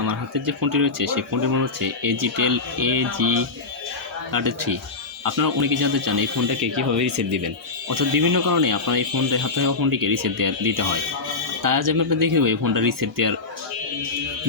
আমার হাতের যে ফোনটি রয়েছে সেই ফোনটির নাম হচ্ছে Agetel AG33। আপনারা অনেকেই জানতে চান এই ফোনটাকে কীভাবে রিসেট দিবেন, অর্থাৎ বিভিন্ন কারণে আপনার এই হাতে থাকা ফোনটিকে রিসেট দিতে হয়। তাই আজ আমি আপনাদের দেখে দেবো এই ফোনটা রিসেট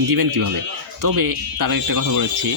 দিবেন কীভাবে। তবে তার একটা কথা বলেছি,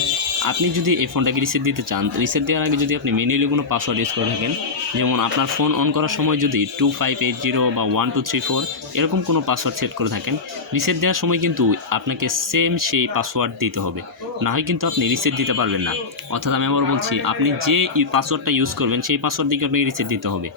আপনি যদি এই ফোনটাকে রিসেট দিতে চান, রিসেট দেওয়ার আগে যদি আপনি ম্যানুয়ালি কোনো পাসওয়ার্ড ইউজ করে থাকেন, যেমন আপনার ফোন অন করার সময় যদি 2580 বা 1234 এরকম কোনো পাসওয়ার্ড সেট করে থাকেন, রিসেট দেওয়ার সময় কিন্তু আপনাকে সেম সেই পাসওয়ার্ড দিতে হবে, না হয় কিন্তু আপনি রিসেট দিতে পারবেন না। অর্থাৎ আমি আবার বলছি, আপনি যে পাসওয়ার্ডটা ইউজ করবেন সেই পাসওয়ার্ড দিকে আপনাকে রিসেট দিতে হবে।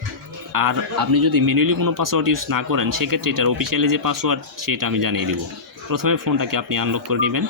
আর আপনি যদি ম্যানুয়ালি কোনো পাসওয়ার্ড ইউজ না করেন, সেক্ষেত্রে এটার অফিসিয়ালি যে পাসওয়ার্ড সেটা আমি জানিয়ে দেবো। প্রথমে ফোনটাকে আপনি আনলক করে নেবেন,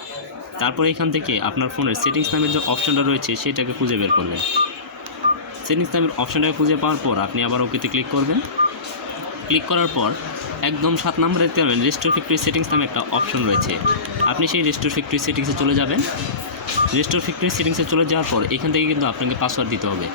তারপরে এখান থেকে আপনার ফোনের সেটিংস নামের যে অপশনটা রয়েছে সেটাকে খুঁজে বের করবেন। সেটিংস নামের অপশনটাকে খুঁজে পাওয়ার পর আপনি আবার ওকেতে ক্লিক করবেন। ক্লিক করার পর একদম 7 নম্বরে দেখতে পাবেন রেস্টোর ফ্যাক্টরি সেটিংস নামে একটা অপশন রয়েছে। আপনি সেই রেস্টোর ফ্যাক্টরি সেটিংসে চলে যাবেন। রেস্টোর ফ্যাক্টরি সেটিংসে চলে যাওয়ার পর এখান থেকে কিন্তু আপনাকে পাসওয়ার্ড দিতে হবে।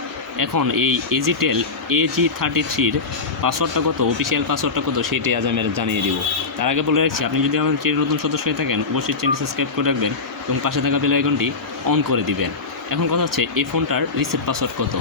এখন এই Agetel AG33-র পাসওয়ার্ডটা কত, অফিসিয়াল পাসওয়ার্ডটা কত, সেটাই আজ আমি জানিয়ে দেবো। তার আগে বলে রাখছি, আপনি যদি আমাদের চ্যানেল নতুন সদস্য হয়ে থাকেন অবশ্যই চ্যানেলটি সাবস্ক্রাইব করে রাখবেন এবং পাশে থাকা বেল আইকনটি অন করে দিবেন। এখন কথা হচ্ছে এই ফোনটার রিসেট পাসওয়ার্ড কত।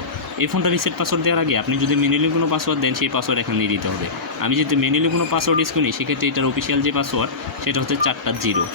এই ফোনটার রিসেট পাসওয়ার্ড দেওয়ার আগে আপনি যদি ম্যানুয়ালি কোনো পাসওয়ার্ড দেন, সেই পাসওয়ার্ড এখানে দিয়ে দিতে হবে। আমি যদি ম্যানুয়ালি কোনো পাসওয়ার্ড ইউজ করি, সেক্ষেত্রে এটার অফিসিয়াল যে পাসওয়ার্ড সেটা হচ্ছে 4টা 0।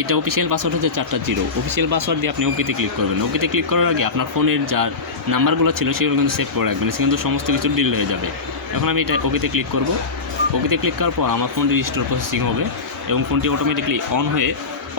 এটা অফিসিয়াল পাসওয়ার্ড হচ্ছে 4টা 0। অফিসিয়াল পাসওয়ার্ড দিয়ে আপনি ওকেতে ক্লিক করবেন। ওকেতে ক্লিক করার আগে আপনার ফোনের যার নাম্বারগুলো ছিল সেগুলো কিন্তু সেভ করে রাখবেন, সে কিন্তু সমস্ত কিছু ডিলিট হয়ে যাবে। এখন আমি এটা ওকেতে ক্লিক করব। ওকেতে ক্লিক করার পর আমার ফোনটি রিস্টোর প্রসেসিং হবে এবং ফোনটি অটোমেটিকলি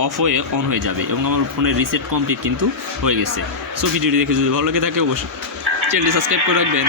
অফ হয়ে অন হয়ে যাবে এবং আমার ফোনের রিসেট কমপ্লিট কিন্তু হয়ে গেছে। সো ভিডিওটি দেখে যদি ভালো লেগে থাকে অবশ্যই চ্যানেলটি সাবস্ক্রাইব করে রাখবেন।